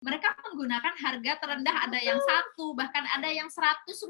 mereka menggunakan harga terendah, ada yang 1, bahkan ada yang Rp100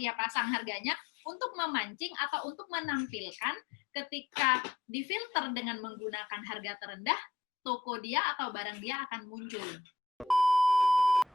dia pasang harganya untuk memancing atau untuk menampilkan ketika difilter dengan menggunakan harga terendah, toko dia atau barang dia akan muncul.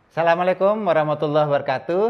Assalamualaikum warahmatullahi wabarakatuh.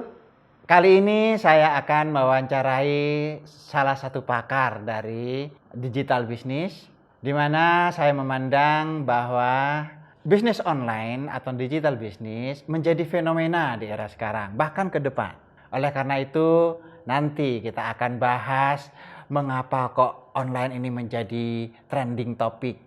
Kali ini saya akan mewawancarai salah satu pakar dari digital business, di mana saya memandang bahwa bisnis online atau digital business menjadi fenomena di era sekarang, bahkan ke depan. Oleh karena itu, nanti kita akan bahas mengapa kok online ini menjadi trending topik.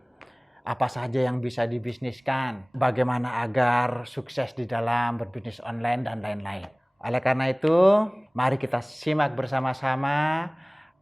Apa saja yang bisa dibisniskan, bagaimana agar sukses di dalam berbisnis online, dan lain-lain. Oleh karena itu, mari kita simak bersama-sama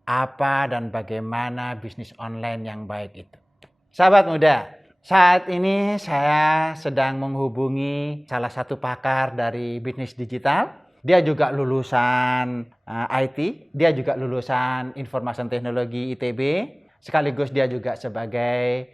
apa dan bagaimana bisnis online yang baik itu. Sahabat muda, saat ini saya sedang menghubungi salah satu pakar dari bisnis digital. Dia juga lulusan IT, dia juga lulusan Informasi Teknologi ITB, sekaligus dia juga sebagai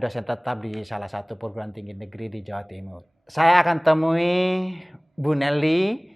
dosen tetap di salah satu perguruan tinggi negeri di Jawa Timur. Saya akan temui Bu Nelly,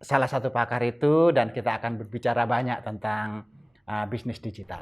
salah satu pakar itu, dan kita akan berbicara banyak tentang bisnis digital.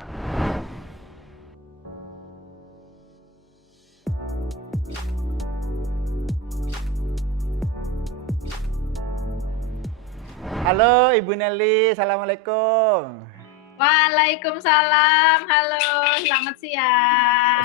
Halo Ibu Nelly, Assalamualaikum. Waalaikumsalam, halo, selamat siang.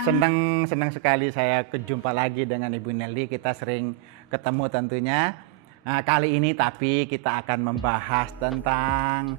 Senang sekali saya jumpa lagi dengan Ibu Nelly. Kita sering ketemu tentunya. Kali ini tapi kita akan membahas tentang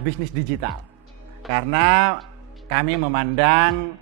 bisnis digital. Karena kami memandang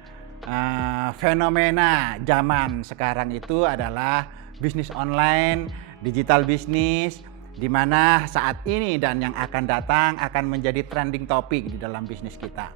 fenomena zaman sekarang itu adalah bisnis online, digital bisnis, di mana saat ini dan yang akan datang akan menjadi trending topik di dalam bisnis kita.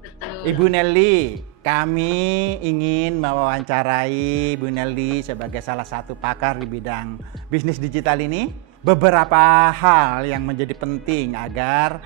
Betul. Ibu Nelly, kami ingin mewawancarai Ibu Nelly sebagai salah satu pakar di bidang bisnis digital ini. Beberapa hal yang menjadi penting agar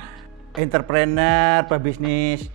entrepreneur, pebisnis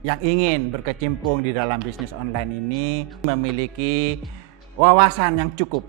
yang ingin berkecimpung di dalam bisnis online ini memiliki wawasan yang cukup.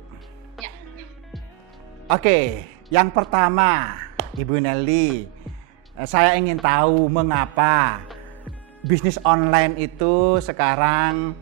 Ya. Oke. Yang pertama, Ibu Nelly, saya ingin tahu mengapa bisnis online itu sekarang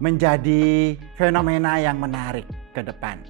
menjadi fenomena yang menarik ke depan.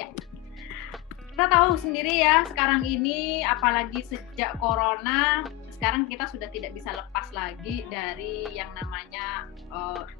Ya. Kita tahu sendiri ya, sekarang ini apalagi sejak corona, sekarang kita sudah tidak bisa lepas lagi dari yang namanya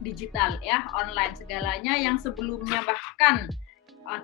digital ya, online segalanya yang sebelumnya bahkan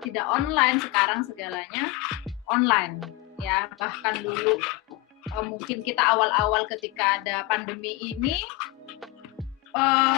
tidak online, sekarang segalanya online ya. Bahkan dulu mungkin kita awal-awal ketika ada pandemi ini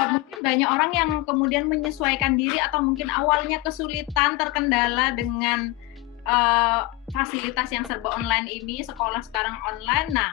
mungkin banyak orang yang kemudian menyesuaikan diri atau mungkin awalnya kesulitan, terkendala dengan fasilitas yang serba online ini, sekolah sekarang online. Nah,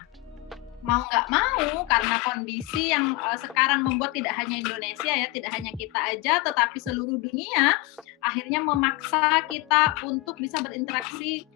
mau nggak mau karena kondisi yang sekarang membuat tidak hanya Indonesia ya, tidak hanya kita aja, tetapi seluruh dunia akhirnya memaksa kita untuk bisa berinteraksi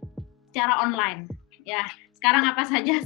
secara online ya. Sekarang apa saja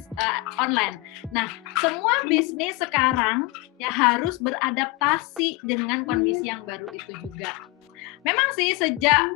online. Nah, semua bisnis sekarang ya harus beradaptasi dengan kondisi yang baru itu juga. Memang sih sejak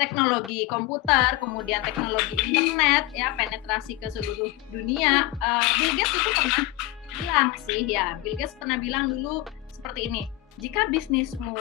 teknologi komputer, kemudian teknologi internet, ya penetrasi ke seluruh dunia. Bill Gates itu pernah bilang sih, ya Bill Gates pernah bilang dulu seperti ini: jika bisnismu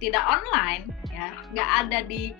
tidak online, ya nggak ada di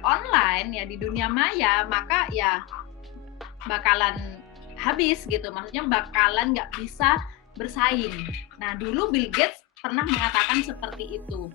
online ya, di dunia maya, maka ya bakalan habis gitu. Maksudnya bakalan nggak bisa bersaing. Nah, dulu Bill Gates pernah mengatakan seperti itu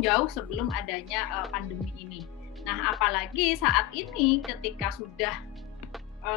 jauh sebelum adanya pandemi ini. Nah, apalagi saat ini ketika sudah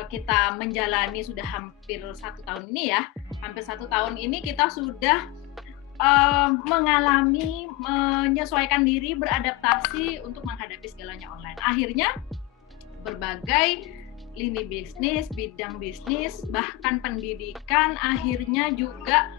kita menjalani sudah hampir 1 tahun ini ya, hampir 1 tahun ini kita sudah mengalami, menyesuaikan diri, beradaptasi untuk menghadapi segalanya online. Akhirnya berbagai lini bisnis, bidang bisnis, bahkan pendidikan akhirnya juga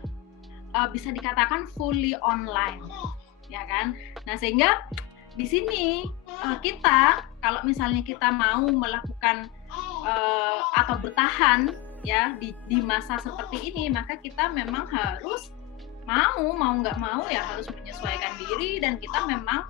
bisa dikatakan fully online, ya kan? Nah, sehingga di sini kita kalau misalnya kita mau melakukan atau bertahan ya di masa seperti ini, maka kita memang harus mau nggak mau ya harus menyesuaikan diri, dan kita memang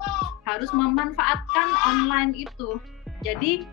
harus memanfaatkan online itu. Jadi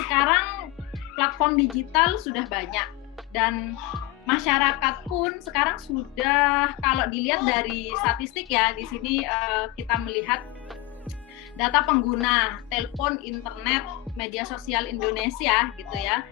sekarang platform digital sudah banyak, dan masyarakat pun sekarang sudah, kalau dilihat dari statistik ya, di sini kita melihat data pengguna telepon, internet, media sosial Indonesia gitu ya.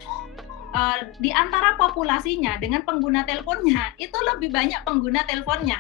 Di antara populasinya dengan pengguna teleponnya itu lebih banyak pengguna teleponnya.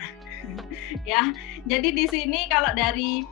Ya. Jadi di sini kalau dari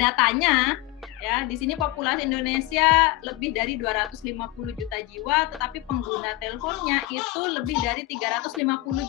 datanya ya, di sini populasi Indonesia lebih dari 250 juta jiwa, tetapi pengguna teleponnya itu lebih dari 350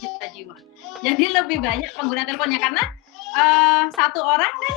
juta jiwa. Jadi lebih banyak pengguna teleponnya, karena satu orang kan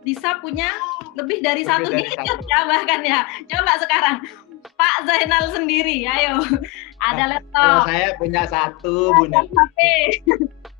bisa punya lebih dari satu gadget ya bahkan ya. Coba sekarang Pak Zainal sendiri, ayo, ada laptop. Kalau saya punya satu, Bu Nelly.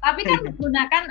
Tapi kan menggunakan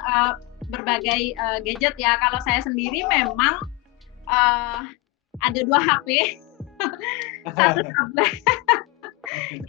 berbagai gadget ya. Kalau saya sendiri memang ada 2 HP, satu tablet.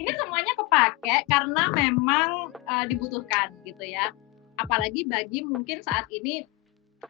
Ini semuanya kepake karena memang dibutuhkan gitu ya. Apalagi bagi mungkin saat ini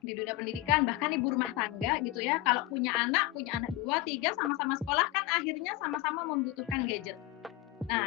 di dunia pendidikan, bahkan ibu rumah tangga gitu ya, kalau punya anak 2, 3 sama-sama sekolah kan akhirnya sama-sama membutuhkan gadget. Nah,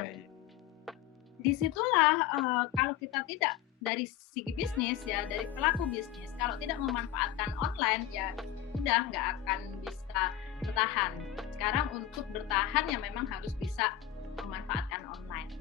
disitulah kalau kita tidak, dari segi bisnis ya, dari pelaku bisnis, kalau tidak memanfaatkan online ya udah nggak akan bisa bertahan. Sekarang untuk bertahan ya memang harus bisa memanfaatkan online.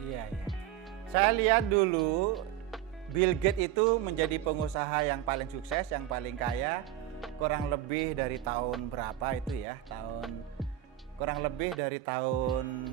Iya, iya. Saya lihat dulu Bill Gates itu menjadi pengusaha yang paling sukses, yang paling kaya, kurang lebih dari tahun berapa itu ya? Kurang lebih dari tahun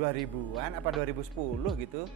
2000-an apa 2010 gitu.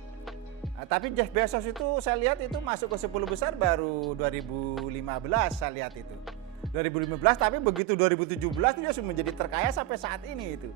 Nah, tapi Jeff Bezos itu saya lihat itu masuk ke 10 besar baru 2015, saya lihat itu. 2015, tapi begitu 2017 dia sudah menjadi terkaya sampai saat ini itu.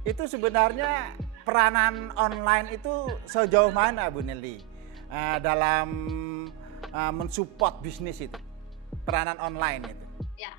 Itu sebenarnya peranan online itu sejauh mana, Bu Nelly? Dalam mensupport bisnis itu, peranan online itu. Ya,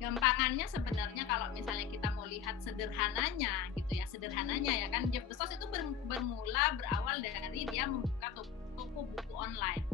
gampangannya sebenarnya kalau misalnya kita mau lihat sederhananya gitu ya, ya kan, Jeff Bezos itu berawal dari dia membuka toko buku online.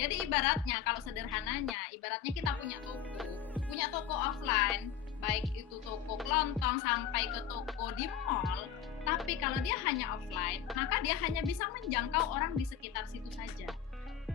Jadi ibaratnya kalau sederhananya, ibaratnya kita punya toko offline, baik itu toko kelontong sampai ke toko di mall. Tapi kalau dia hanya offline, maka dia hanya bisa menjangkau orang di sekitar situ saja.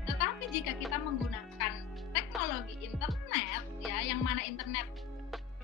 Tetapi jika kita menggunakan teknologi internet, ya, yang mana internet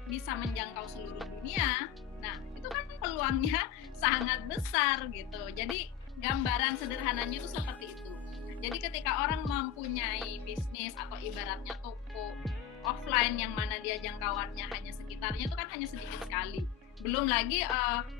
bisa menjangkau seluruh dunia, nah itu kan peluangnya sangat besar gitu. Jadi gambaran sederhananya itu seperti itu. Jadi ketika orang mempunyai bisnis atau ibaratnya toko offline yang mana dia jangkauannya hanya sekitarnya, itu kan hanya sedikit sekali. Belum lagi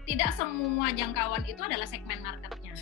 tidak semua jangkauan itu adalah segmen marketnya.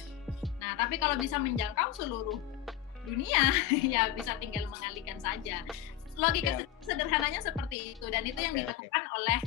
Nah, tapi kalau bisa menjangkau seluruh dunia, ya bisa tinggal mengalihkan saja. Logika sederhananya seperti itu, dan itu yang dilakukan oleh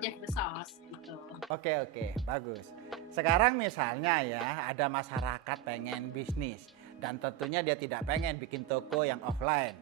Jeff Bezos. Gitu. Oke, bagus. Sekarang misalnya ya, ada masyarakat pengen bisnis, dan tentunya dia tidak pengen bikin toko yang offline.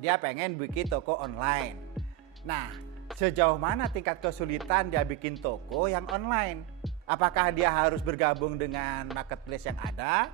Dia pengen bikin toko online. Nah, sejauh mana tingkat kesulitan dia bikin toko yang online? Apakah dia harus bergabung dengan marketplace yang ada,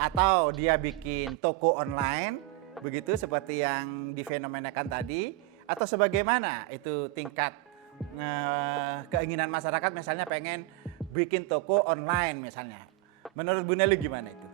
atau dia bikin toko online begitu seperti yang difenomenakan tadi, atau sebagaimana itu tingkat keinginan masyarakat misalnya pengen bikin toko online misalnya. Menurut Bu Nelly gimana itu?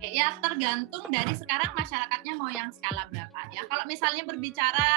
Ya tergantung dari sekarang masyarakatnya mau yang skala berapa ya. Kalau misalnya berbicara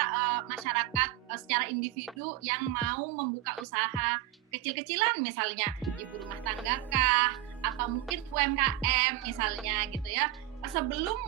masyarakat secara individu yang mau membuka usaha kecil-kecilan, misalnya ibu rumah tangga kah, atau mungkin UMKM misalnya gitu ya, sebelum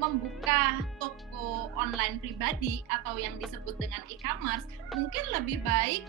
membuka toko online pribadi atau yang disebut dengan e-commerce, mungkin lebih baik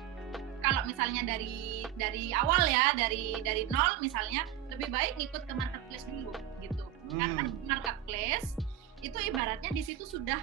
kalau misalnya dari awal ya, dari nol misalnya, lebih baik ngikut ke marketplace dulu gitu. Karena marketplace itu ibaratnya di situ sudah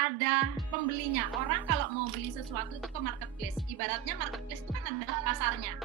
ada pembelinya. Orang kalau mau beli sesuatu itu ke marketplace. Ibaratnya marketplace itu kan ada pasarnya.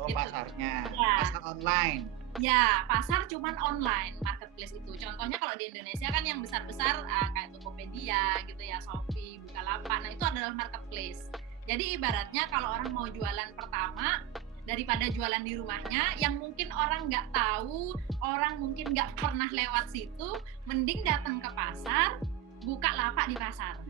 Oh, gitu. Pasarnya. Ya. Pasar online. Ya, pasar cuman online marketplace itu. Contohnya kalau di Indonesia kan yang besar-besar kayak Tokopedia gitu ya, Shopee, Bukalapak. Nah, itu adalah marketplace. Jadi ibaratnya kalau orang mau jualan pertama, daripada jualan di rumahnya yang mungkin orang nggak tahu, orang mungkin nggak pernah lewat situ, mending datang ke pasar, buka lapak di pasar.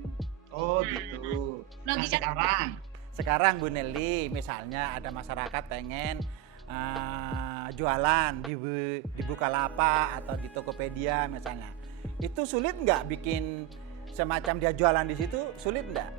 Oh gitu. Nah Logika sekarang Bu Nelly, misalnya ada masyarakat pengen jualan di Bukalapak atau di Tokopedia misalnya, itu sulit nggak bikin semacam dia jualan di situ, sulit nggak?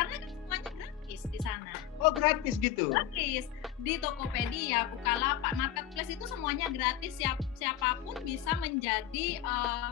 karena kan semuanya gratis di sana. Oh gratis gitu. Gratis di Tokopedia, Bukalapak, Marketplace itu semuanya gratis. Siapapun bisa menjadi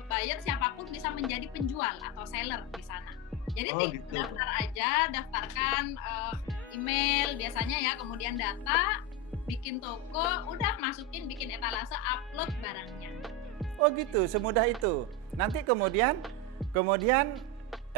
buyer, siapapun bisa menjadi penjual atau seller di sana. Jadi gitu. daftar aja, daftarkan email biasanya ya, kemudian data, bikin toko, udah masukin, bikin etalase, upload barangnya. Oh gitu, semudah itu. Nanti kemudian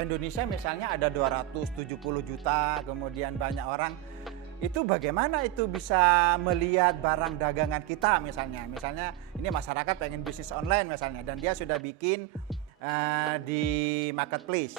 Indonesia misalnya ada 270 juta, kemudian banyak orang. Itu bagaimana itu bisa melihat barang dagangan kita misalnya. Misalnya ini masyarakat pengen bisnis online misalnya, dan dia sudah bikin di marketplace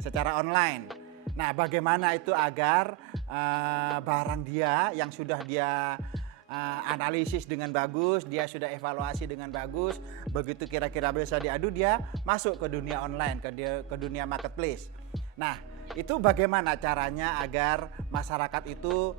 secara online. Nah, bagaimana itu agar barang dia yang sudah dia analisis dengan bagus, dia sudah evaluasi dengan bagus, begitu kira-kira bisa diadu, dia masuk ke dunia online, ke dunia marketplace. Nah, itu bagaimana caranya agar masyarakat itu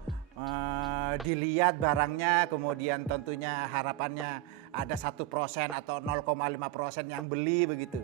dilihat barangnya, kemudian tentunya harapannya ada 1% atau 0,5% yang beli begitu.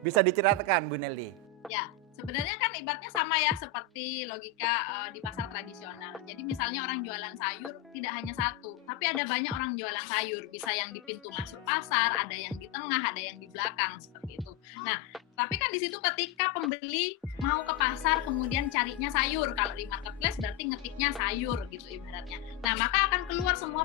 Bisa diceritakan Bu Nelly? Ya, sebenarnya kan ibaratnya sama ya seperti logika di pasar tradisional. Jadi misalnya orang jualan sayur tidak hanya satu, tapi ada banyak orang jualan sayur. Bisa yang di pintu masuk pasar, ada yang di tengah, ada yang di belakang seperti itu. Nah, tapi kan di situ ketika pembeli mau ke pasar kemudian carinya sayur, kalau di marketplace berarti ngetiknya sayur gitu ibaratnya. Nah, maka akan keluar semua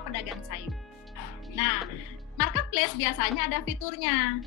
pedagang sayur. Nah, marketplace biasanya ada fiturnya.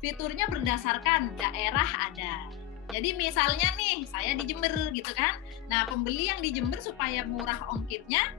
Fiturnya berdasarkan daerah ada. Jadi misalnya nih, saya di Jember gitu kan. Nah, pembeli yang di Jember supaya murah ongkirnya,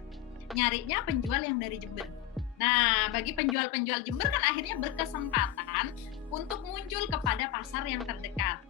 nyarinya penjual yang dari Jember. Nah, bagi penjual-penjual Jember kan akhirnya berkesempatan untuk muncul kepada pasar yang terdekat.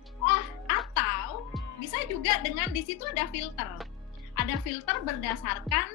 Atau bisa juga dengan di situ ada filter. Ada filter berdasarkan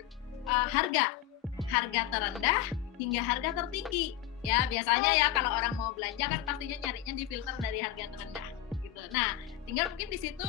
harga terendah hingga harga tertinggi. Ya, biasanya ya kalau orang mau belanja kan pastinya nyarinya di filter dari harga terendah gitu. Nah, tinggal mungkin di situ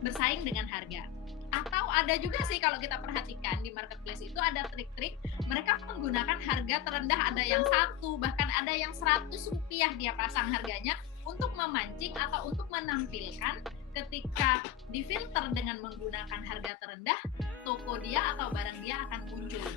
bersaing dengan harga. Atau ada juga sih kalau kita perhatikan di marketplace itu ada trik-trik mereka menggunakan harga terendah, ada yang 1, bahkan ada yang 100 rupiah dia pasang harganya untuk memancing atau untuk menampilkan ketika difilter dengan menggunakan harga terendah, toko dia atau barang dia akan muncul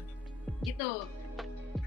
gitu.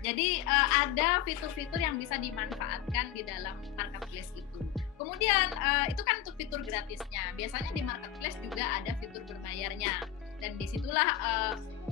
Jadi ada fitur-fitur yang bisa dimanfaatkan di dalam marketplace itu. Kemudian itu kan untuk fitur gratisnya. Biasanya di marketplace juga ada fitur berbayarnya. Dan disitulah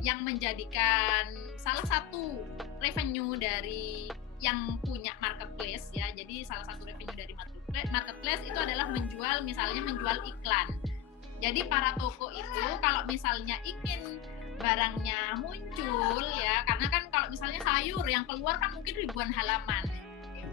yang menjadikan salah satu revenue dari yang punya marketplace ya. Jadi salah satu revenue dari marketplace itu adalah misalnya menjual iklan. Jadi para toko itu kalau misalnya ingin barangnya muncul ya, karena kan kalau misalnya sayur yang keluar kan mungkin ribuan halaman.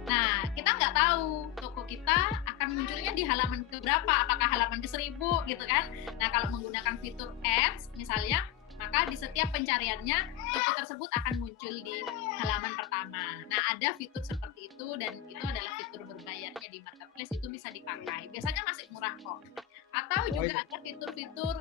Nah, kita nggak tahu toko kita akan munculnya di halaman keberapa, apakah halaman ke-1000 gitu kan. Nah, kalau menggunakan fitur ads misalnya, maka di setiap pencariannya toko tersebut akan muncul di halaman pertama. Nah, ada fitur seperti itu dan itu adalah fitur berbayarnya di marketplace, itu bisa dipakai. Biasanya masih murah kok. Atau juga ada fitur-fitur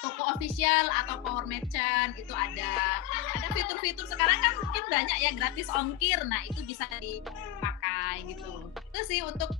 toko official atau power merchant, itu ada fitur-fitur sekarang kan mungkin banyak ya gratis ongkir. Nah, itu bisa dipakai gitu. Itu sih untuk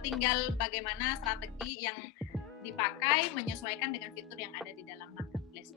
tinggal bagaimana strategi yang dipakai menyesuaikan dengan fitur yang ada di dalam marketplace.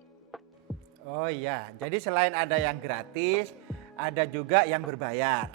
Oh iya, jadi selain ada yang gratis, ada juga yang berbayar.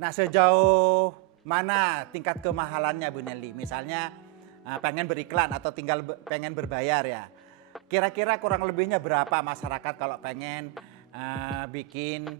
Nah, sejauh mana tingkat kemahalannya Bu Nelly? Misalnya pengen beriklan atau pengen berbayar ya. Kira-kira kurang lebihnya berapa masyarakat kalau pengen bikin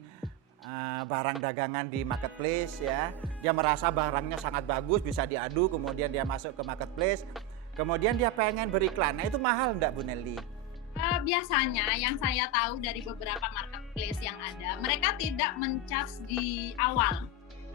barang dagangan di marketplace ya. Dia merasa barangnya sangat bagus, bisa diadu, kemudian dia masuk ke marketplace. Kemudian dia pengen beriklan. Nah, itu mahal enggak Bu Nelly? Biasanya yang saya tahu dari beberapa marketplace yang ada, mereka tidak men-charge di awal.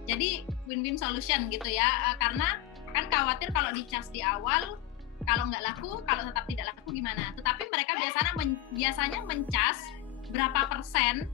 Jadi win-win solution gitu ya. Karena kan khawatir kalau di-charge di awal, kalau nggak laku, kalau tetap tidak laku gimana. Tetapi mereka biasanya men-charge berapa persen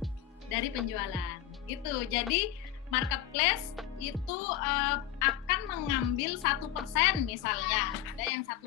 dari penjualan gitu. Jadi marketplace itu akan mengambil 1% misalnya, ada yang 1%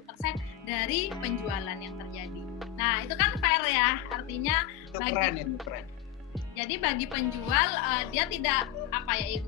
dari penjualan yang terjadi. Nah itu kan fair ya, artinya Itu keren, itu keren. jadi bagi penjual dia tidak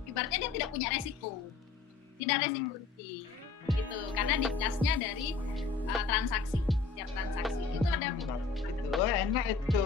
ibaratnya dia tidak punya resiko, tidak resiko gitu, karena dicasnya dari transaksi, setiap transaksi itu ada. Itu enak itu,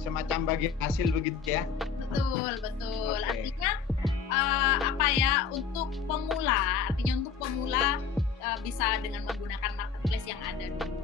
semacam bagi hasil begitu ya. Betul. Okay. Artinya untuk pemula bisa dengan menggunakan marketplace yang ada dulu.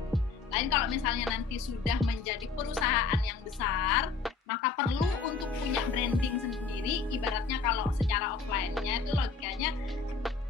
Lain kalau misalnya nanti sudah menjadi perusahaan yang besar, maka perlu untuk punya branding sendiri. Ibaratnya kalau secara offline-nya itu logikanya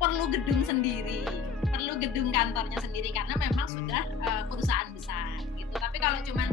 perlu gedung sendiri, perlu gedung kantornya sendiri karena memang sudah perusahaan besar gitu. Tapi kalau cuman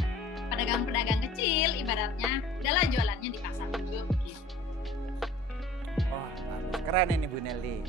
pedagang-pedagang kecil, ibaratnya udahlah jualannya di pasar dulu gitu. Wah, bagus. Keren ini Bu Nelly.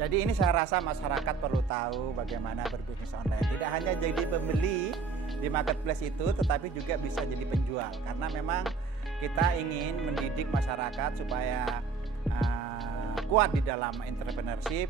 Jadi ini saya rasa masyarakat perlu tahu bagaimana berbisnis online. Tidak hanya jadi pembeli di marketplace itu, tetapi juga bisa jadi penjual. Karena memang kita ingin mendidik masyarakat supaya kuat di dalam entrepreneurship,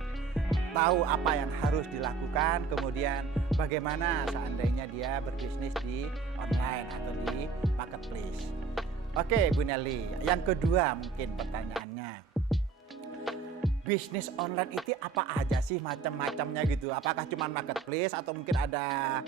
tahu apa yang harus dilakukan, kemudian bagaimana seandainya dia berbisnis di online atau di marketplace. Oke Bu Nelly, yang kedua mungkin pertanyaannya, bisnis online itu apa aja sih macam-macamnya gitu? Apakah cuma marketplace atau mungkin ada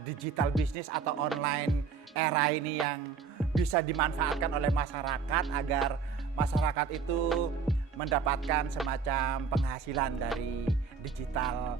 digital bisnis atau online era ini yang bisa dimanfaatkan oleh masyarakat agar masyarakat itu mendapatkan semacam penghasilan dari digital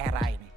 era ini?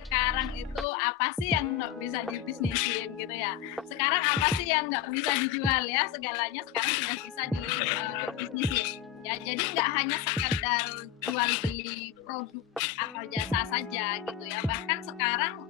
Sekarang itu apa sih yang nggak bisa dibisnisin gitu ya? Sekarang apa sih yang nggak bisa dijual ya? Segalanya sekarang sudah bisa dibisnisin. Ya, jadi nggak hanya sekedar jual beli produk atau jasa saja gitu ya. Bahkan sekarang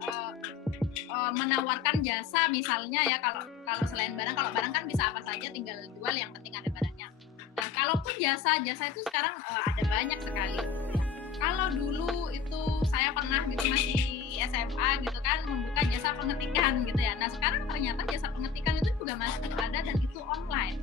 menawarkan jasa misalnya ya, kalau selain barang, kalau barang kan bisa apa saja tinggal jual, yang penting ada barangnya. Nah, kalaupun jasa itu sekarang ada banyak sekali gitu ya. Kalau dulu itu saya pernah gitu masih SMA gitu kan membuka jasa pengetikan gitu ya. Nah, sekarang ternyata jasa pengetikan itu juga masih ada dan itu online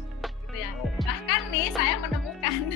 gitu ya. Bahkan nih saya menemukan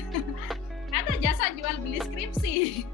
ada jasa jual beli skripsi,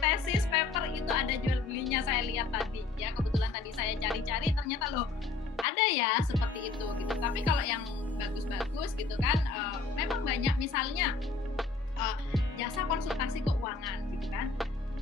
tesis, paper itu ada jual belinya, saya lihat tadi ya. Kebetulan tadi saya cari-cari ternyata loh ada ya seperti itu gitu. Tapi kalau yang bagus-bagus gitu kan memang banyak, misalnya jasa konsultasi keuangan gitu kan.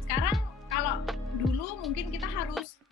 Sekarang kalau dulu mungkin kita harus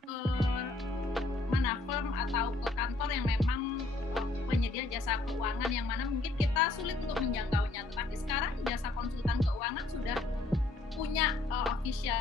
mana firm atau ke kantor yang memang penyedia jasa keuangan yang mana mungkin kita sulit untuk menjangkaunya. Tetapi sekarang jasa konsultan keuangan sudah punya official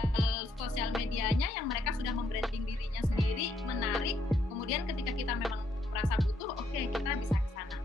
sosial medianya yang mereka sudah membranding dirinya sendiri, menarik. Kemudian ketika kita memang merasa butuh, oke, kita bisa ke sana.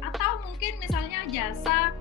Atau mungkin misalnya jasa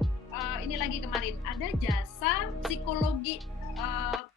ini lagi kemarin ada jasa psikologi,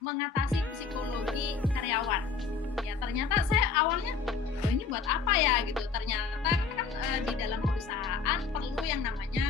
mengatasi psikologi karyawan. Ya ternyata saya awalnya ini buat apa ya gitu. Ternyata kan di dalam perusahaan perlu yang namanya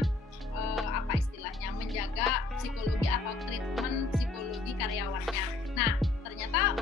apa istilahnya, menjaga psikologi atau treatment psikologi karyawannya. Nah ternyata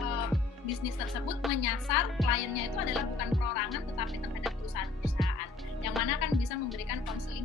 bisnis tersebut menyasar kliennya itu adalah bukan perorangan tetapi terhadap perusahaan-perusahaan yang mana kan bisa memberikan konseling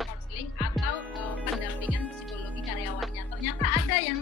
atau pendampingan psikologi karyawannya. Ternyata ada yang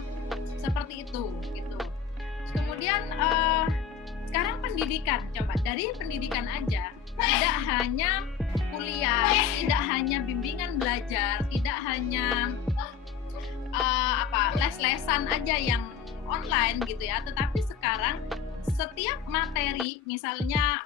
seperti itu gitu. Kemudian sekarang pendidikan, coba dari pendidikan aja, tidak hanya kuliah, tidak hanya bimbingan belajar, tidak hanya les-lesan aja yang online gitu ya, tetapi sekarang setiap materi, misalnya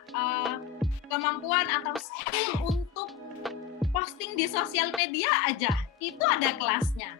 kemampuan atau skill untuk posting di sosial media aja, itu ada kelasnya.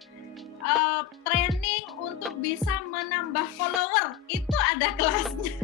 Training untuk bisa menambah follower, itu ada kelasnya.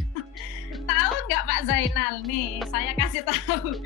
Tahu nggak Pak Zainal nih, saya kasih tahu.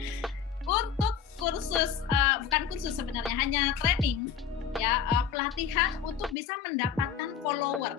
Untuk kursus, bukan kursus sebenarnya, hanya training ya, pelatihan untuk bisa mendapatkan follower.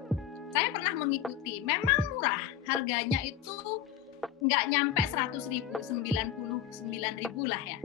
Saya pernah mengikuti, memang murah, harganya itu nggak nyampe 100.000, 99.000 lah ya.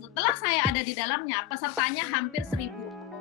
Setelah saya ada di dalamnya, pesertanya hampir 1.000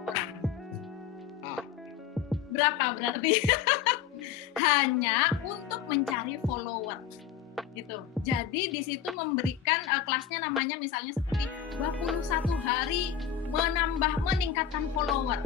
orang. Berapa berarti? Hanya untuk mencari follower. gitu. Jadi di situ memberikan kelasnya namanya misalnya seperti 21 hari meningkatkan follower.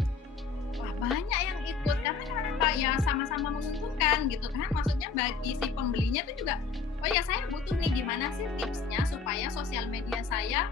Wah, banyak yang ikut karena kenapa? Ya sama-sama menguntungkan gitu kan. Maksudnya bagi si pembelinya itu juga, oh ya saya butuh nih gimana sih tipsnya supaya sosial media saya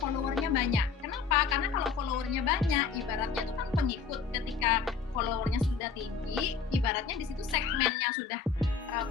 followernya banyak. Kenapa? Karena kalau followernya banyak, ibaratnya itu kan pengikut. Ketika followernya sudah tinggi, ibaratnya di situ segmennya sudah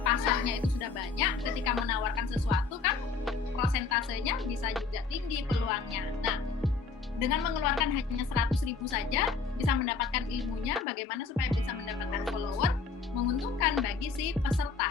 pasarnya itu sudah banyak, ketika menawarkan sesuatu kan prosentasenya bisa juga tinggi peluangnya. Nah, dengan mengeluarkan hanya 100.000 saja bisa mendapatkan ilmunya bagaimana supaya bisa mendapatkan follower, menguntungkan bagi si peserta.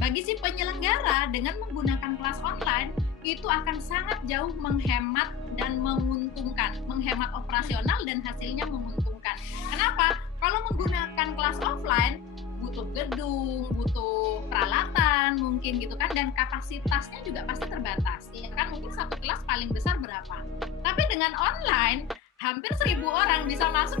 Bagi si penyelenggara dengan menggunakan kelas online itu akan sangat jauh menghemat dan menguntungkan, menghemat operasional dan hasilnya menguntungkan. Kenapa? Kalau menggunakan kelas offline butuh gedung, butuh peralatan mungkin gitu kan, dan kapasitasnya juga pasti terbatas. Ya kan, mungkin satu kelas paling besar berapa. Tapi dengan online hampir 1.000 orang bisa masuk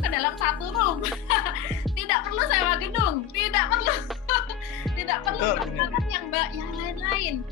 ke dalam satu room. Tidak perlu sewa gedung, tidak perlu peralatan yang lain-lain.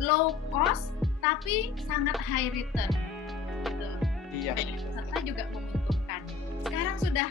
Low cost tapi sangat high return. Gitu. Iya. Serta juga menguntungkan. Sekarang sudah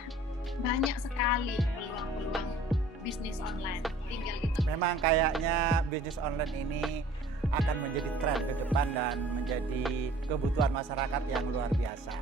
banyak sekali peluang-peluang bisnis online, tinggal gitu. Memang kayaknya bisnis online ini akan menjadi tren ke depan dan menjadi kebutuhan masyarakat yang luar biasa.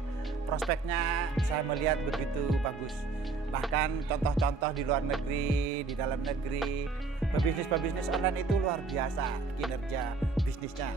Prospeknya saya melihat begitu bagus. Bahkan contoh-contoh di luar negeri, di dalam negeri, pebisnis online itu luar biasa kinerja bisnisnya.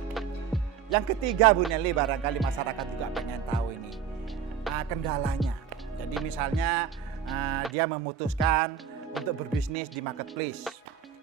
Yang ketiga Bu Nelly, barangkali masyarakat juga pengen tahu ini kendalanya. Jadi misalnya dia memutuskan untuk berbisnis di marketplace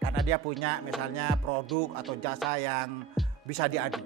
karena dia punya misalnya produk atau jasa yang bisa diadu,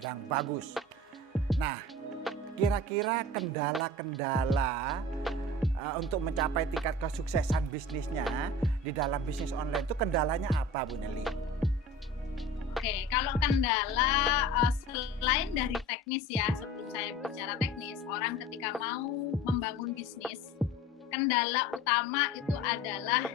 yang bagus. Nah, kira-kira kendala-kendala untuk mencapai tingkat kesuksesan bisnisnya di dalam bisnis online itu kendalanya apa Bu Nelly? Oke, kalau kendala selain dari teknis ya, sebelum saya bicara teknis, orang ketika mau membangun bisnis, kendala utama itu adalah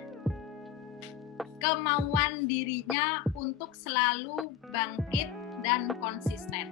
kemauan dirinya untuk selalu bangkit dan konsisten.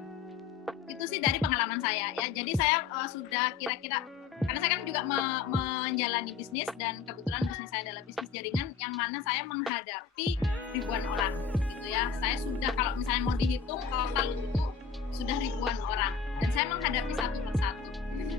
Itu sih dari pengalaman saya ya. Jadi saya sudah kira-kira, karena saya kan juga menjalani bisnis dan kebetulan bisnis saya adalah bisnis jaringan yang mana saya menghadapi ribuan orang gitu ya. Saya sudah, kalau misalnya mau dihitung total itu sudah ribuan orang dan saya menghadapi satu persatu.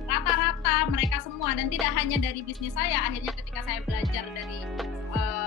Rata-rata mereka semua, dan tidak hanya dari bisnis saya, akhirnya ketika saya belajar dari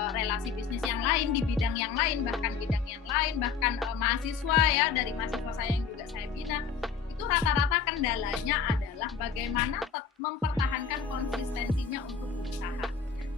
relasi bisnis yang lain di bidang yang lain, bahkan bidang yang lain, bahkan mahasiswa ya, dari mahasiswa saya yang juga saya bina, itu rata-rata kendalanya adalah bagaimana mempertahankan konsistensinya untuk berusaha.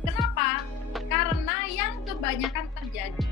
Kenapa? Karena yang kebanyakan terjadi,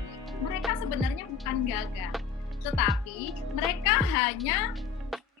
mereka sebenarnya bukan gagal, tetapi mereka hanya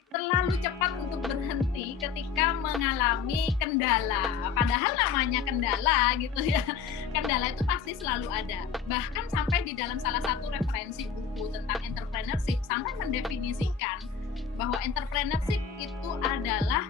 terlalu cepat untuk berhenti ketika mengalami kendala. Padahal namanya kendala gitu ya. Kendala itu pasti selalu ada. Bahkan sampai di dalam salah satu referensi buku tentang entrepreneurship sampai mendefinisikan bahwa entrepreneurship itu adalah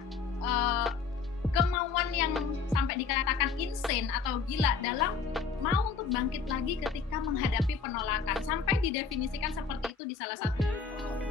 kemauan yang sampai dikatakan insane atau gila dalam mau untuk bangkit lagi ketika menghadapi penolakan. Sampai didefinisikan seperti itu di salah satu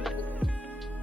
buku.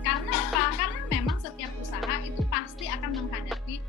Karena apa? Karena memang setiap usaha itu pasti akan menghadapi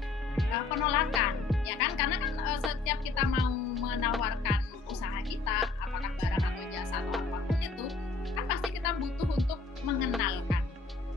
penolakan, ya kan? Karena kan setiap kita mau menawarkan usaha kita, apakah barang atau jasa atau apapun itu, kan pasti kita butuh untuk mengenalkan.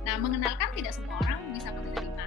Nah, mengenalkan tidak semua orang bisa menerima.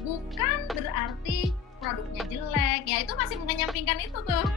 Bukan berarti produknya jelek, ya itu masih menyampingkan itu tuh.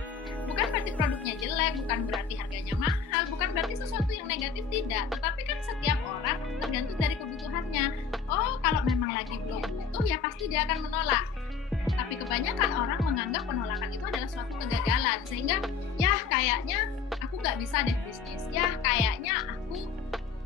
Bukan berarti produknya jelek, bukan berarti harganya mahal, bukan berarti sesuatu yang negatif, tidak. Tetapi kan setiap orang tergantung dari kebutuhannya. Oh, kalau memang lagi belum butuh, ya pasti dia akan menolak. Tapi kebanyakan orang menganggap penolakan itu adalah suatu kegagalan. Sehingga, ya kayaknya aku nggak bisa deh bisnis. Ya kayaknya aku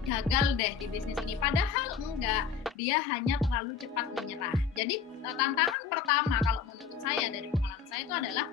gagal deh di bisnis ini. Padahal enggak, dia hanya terlalu cepat menyerah. Jadi tantangan pertama kalau menurut saya dari pengalaman saya itu adalah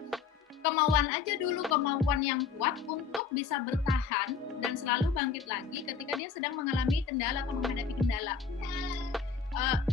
kemauan aja dulu, kemauan yang kuat untuk bisa bertahan dan selalu bangkit lagi ketika dia sedang mengalami kendala atau menghadapi kendala.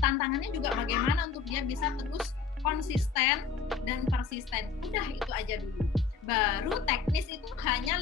Tantangannya juga bagaimana untuk dia bisa terus konsisten dan persisten. Udah itu aja dulu. Baru teknis itu hanya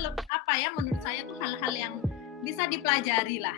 menurut saya tuh hal-hal yang bisa dipelajari lah.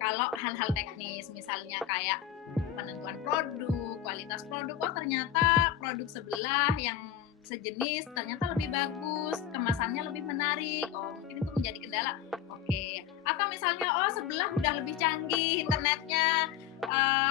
Kalau hal-hal teknis, misalnya kayak penentuan produk, kualitas produk, oh ternyata produk sebelah yang sejenis ternyata lebih bagus, kemasannya lebih menarik, oh mungkin itu menjadi kendala. Oke. Atau misalnya oh sebelah udah lebih canggih internetnya,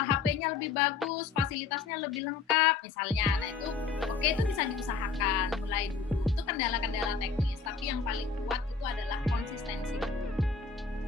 HP-nya lebih bagus, fasilitasnya lebih lengkap misalnya. Nah itu oke, itu bisa diusahakan mulai dulu. Itu kendala-kendala teknis, tapi yang paling kuat itu adalah konsistensi.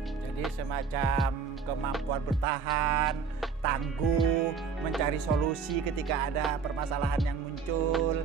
Jadi semacam kemampuan bertahan, tangguh, mencari solusi ketika ada permasalahan yang muncul.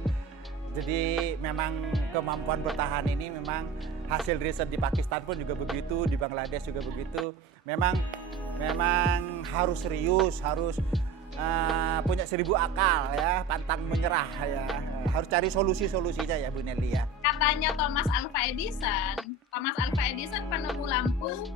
Jadi memang kemampuan bertahan ini memang hasil riset di Pakistan pun juga begitu, di Bangladesh juga begitu. Memang harus serius, harus punya 1000 akal ya, pantang menyerah ya. Harus cari solusi-solusinya ya Bu Nelly ya. Katanya Thomas Alva Edison penemu lampu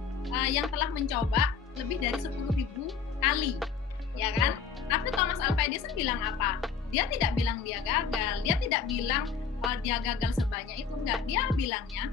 yang telah mencoba lebih dari 10.000 kali, ya kan? Tapi Thomas Alva Edison bilang apa? Dia tidak bilang dia gagal, dia tidak bilang dia gagal sebanyak itu, enggak. Dia bilangnya,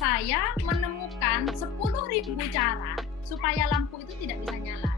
saya menemukan 10.000 cara supaya lampu itu tidak bisa nyala.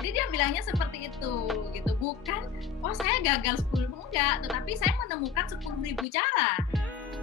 Jadi dia bilangnya seperti itu, gitu. Bukan, oh saya gagal 10.000, enggak, tetapi saya menemukan 10.000 cara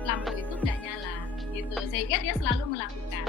lampu itu enggak nyala, gitu. Sehingga dia selalu melakukan.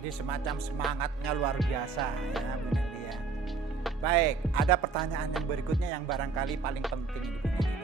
Jadi semacam semangatnya luar biasa ya Bu Nelly ya. Baik, ada pertanyaan yang berikutnya yang barangkali paling penting ini Bu Nelly.